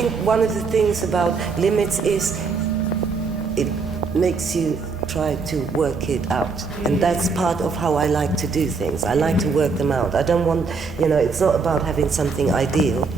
think one of the things about limits is it makes you try to work it out. And that's part of how I like to do things. I like to work them out. I don't want, it's not about having something ideal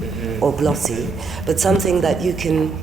or glossy, but something that you can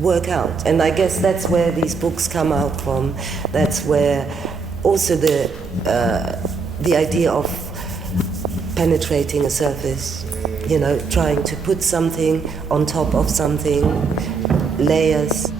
work out. And I guess that's where these books come out from. That's where also the idea of penetrating a surface, trying to put something on top of something, layers.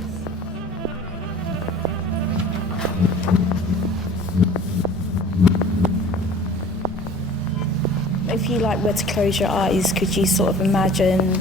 If you were to close your eyes, could you sort of imagine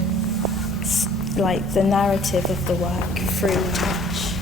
the narrative of the work through touch?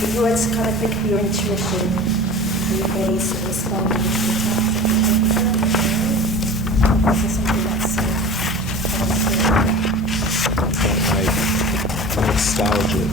If you were to kind of think of your intuition, your body sort of responding to the touch. Is there something that's the nostalgia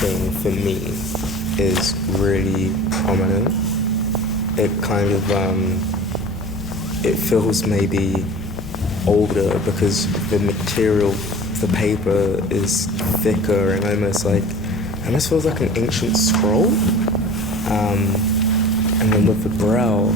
thing for me is really prominent. It kind of, it feels maybe older because the material, the paper is thicker and almost feels like an ancient scroll. And then with the braille,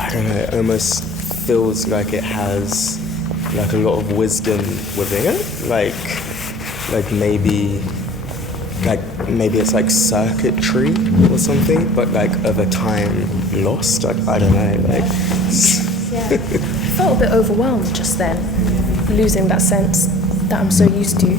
I don't know, it almost feels like it has a lot of wisdom within it. Maybe it's circuitry or something, but of a time lost. I don't know. Yeah. I felt a bit overwhelmed just then, losing that sense that I'm so used to,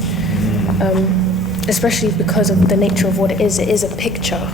especially because of the nature of what it is. It is a picture,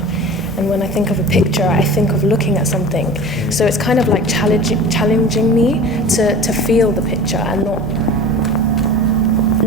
and when I think of a picture, I think of looking at something. So it's kind of challenging me to feel the picture and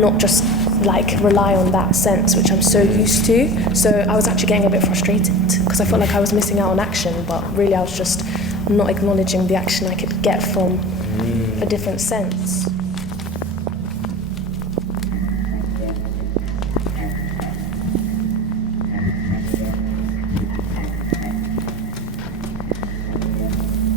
not just rely on that sense, which I'm so used to. So I was actually getting a bit frustrated because I felt like I was missing out on action, but really I was just not acknowledging the action I could get from a different sense.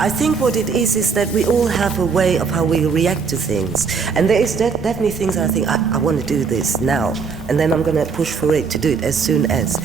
I think what it is that we all have a way of how we react to things. And there is definitely things I think, I want to do this now, and then I'm going to push for it to do it as soon as.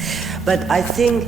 But I think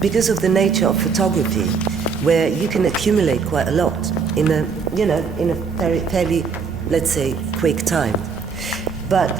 because of the nature of photography, where you can accumulate quite a lot in a fairly, let's say, quick time. But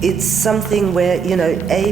it's something where,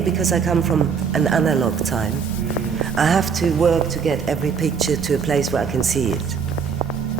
because I come from an analog time, I have to work to get every picture to a place where I can see it.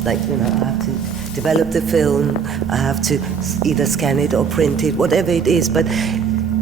I have to develop the film, I have to either scan it or print it, whatever it is. But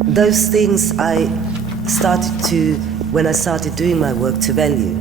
those things I started to, when I started doing my work, to value.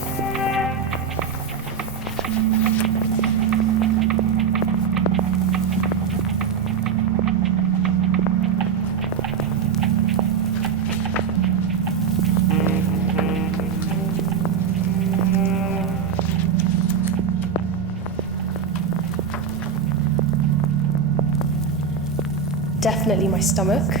Definitely my stomach.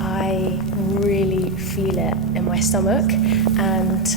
I really feel it in my stomach, and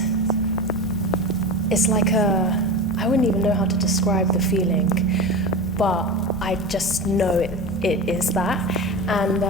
it's I wouldn't even know how to describe the feeling, but I just know it is that. And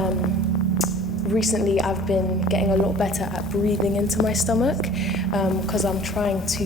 recently I've been getting a lot better at breathing into my stomach, because I'm trying to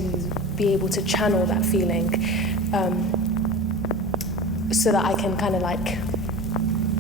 be able to channel that feeling, so that I can kind of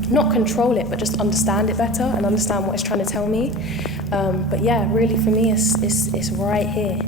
not control it, but just understand it better and understand what it's trying to tell me. But yeah, really for me, it's right here.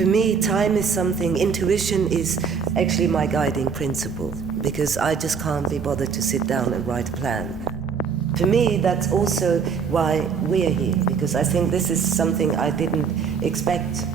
For me, time is something, intuition is actually my guiding principle, because I just can't be bothered to sit down and write a plan. For me, that's also why we're here, because I think this is something I didn't expect,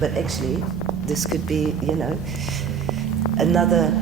but actually, this could be, you know, another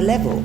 level.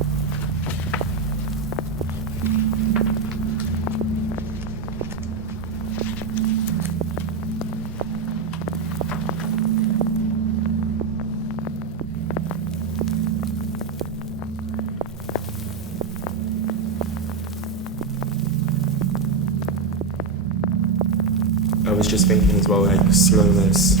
I was just thinking as well, like slowness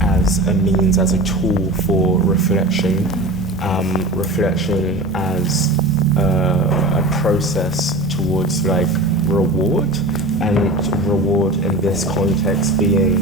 as a means, as a tool for reflection, reflection as a process towards like reward, and reward in this context being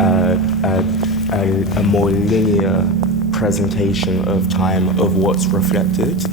a more linear presentation of time, of what's reflected.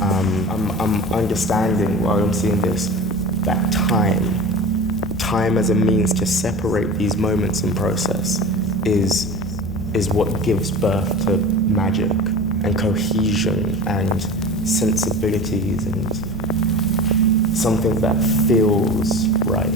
I'm understanding while I'm seeing this that time as a means to separate these moments in process is what gives birth to magic and cohesion and sensibilities and something that feels right.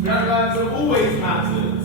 Black lives have always mattered.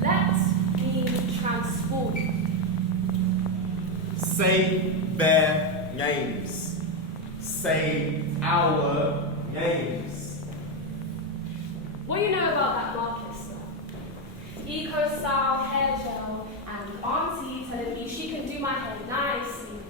Let me transform. Say their names. Say our names. What do you know about that market stuff? Eco-style hair gel and auntie telling me she can do my hair nicely.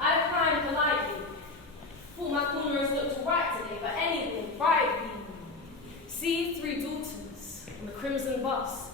I declined politely. Thought my cornrows looked alright today, but anything right. See 3 daughters on the crimson bus.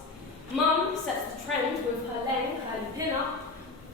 Mum sets the trend with her length and pin-up.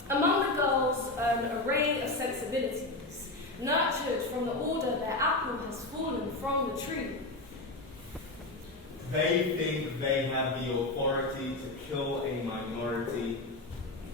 Among the girls, an array of sensibilities, nurtured from the order their apple has fallen from the tree. They think they have the authority to kill a minority,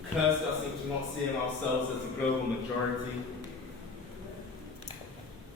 cursed us into not seeing ourselves as a global majority.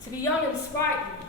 To be young and sprightly,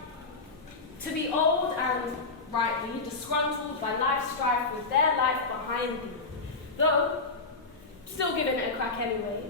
to be old and rightly disgruntled by life's strife with their life behind me, though still giving it a crack anyway.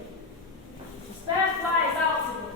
Spare flies out to me,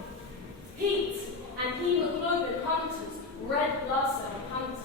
heat and hemoglobin hunters, red blood cell hunters.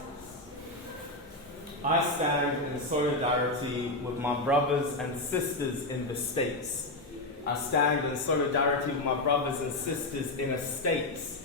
I stand in solidarity with my brothers and sisters in the States. I stand in solidarity with my brothers and sisters in the States.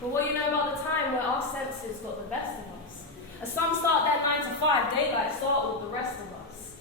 But what do you know about the time where our senses got the best of us? As some start their 9 to 5, daylight startled the rest of us.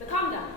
The come down.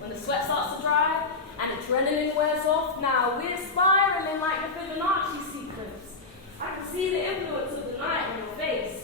When the sweat starts to dry and adrenaline wears off, now we're spiraling like the Fibonacci sequence. I can see the influence of the night on your face.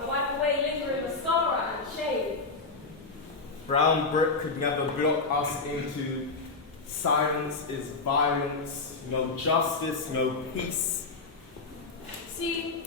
I wipe away lingering mascara and shade. Brown brick could never block us into. Silence is violence, no justice, no peace. See,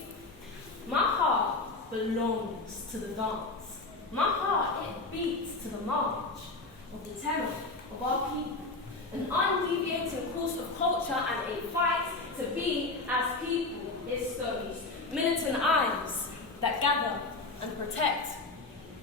my heart belongs to the dance. My heart, it beats to the march of the tenor of our people. An undeviating course of culture and a fight to be as people is those militant eyes that gather and protect.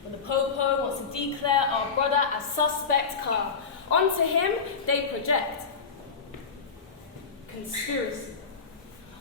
When the popo wants to declare our brother as suspect car, onto him they project conspiracy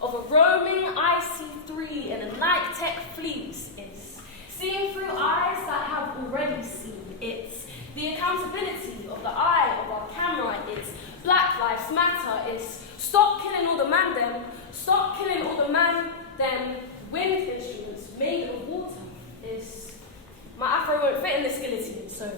of a roaming IC3 in a night tech fleece. It's seeing through eyes that have already seen. It's the accountability of the eye of our camera. It's Black Lives Matter. It's stop killing all the man them. Stop killing all the man them wind instruments made of water. It's my afro won't fit in this guillotine, so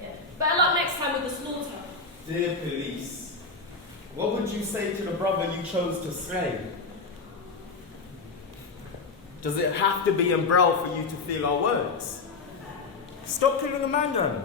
yeah. Better luck next time with the slaughter. Dear police, what would you say to the brother you chose to slay? Does it have to be in Braille for you to feel our words? Stop killing the man then.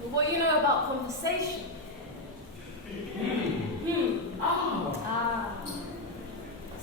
Well, what do you know about conversation?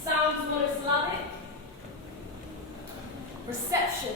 Sounds monosyllabic. Perception.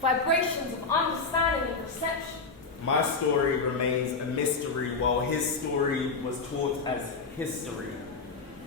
Vibrations of understanding and perception. My story remains a mystery while his story was taught as history.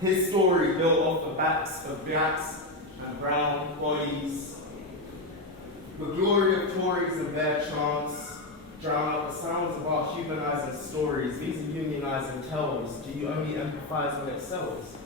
His story built off the backs of blacks and brown bodies. The glory of Tories and their chants drown out the sounds of our humanizing stories. These are unionizing tales. Do you only empathize when it sells?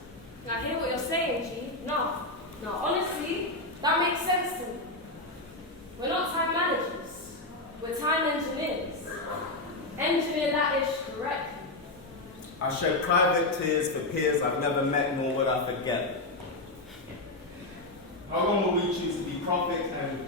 I hear what you're saying, G. No, honestly, that makes sense to me. We're not time managers. We're time engineers. Engineer that ish correctly. I shed private tears for peers I've never met, nor would I forget. How long will we choose to be prophet and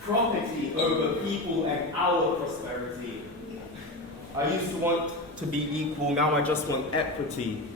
property over people and our prosperity? I used to want to be equal, now I just want equity.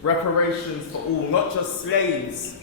Reparations for all, not just slaves,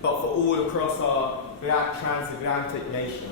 but for all across our black transatlantic nation.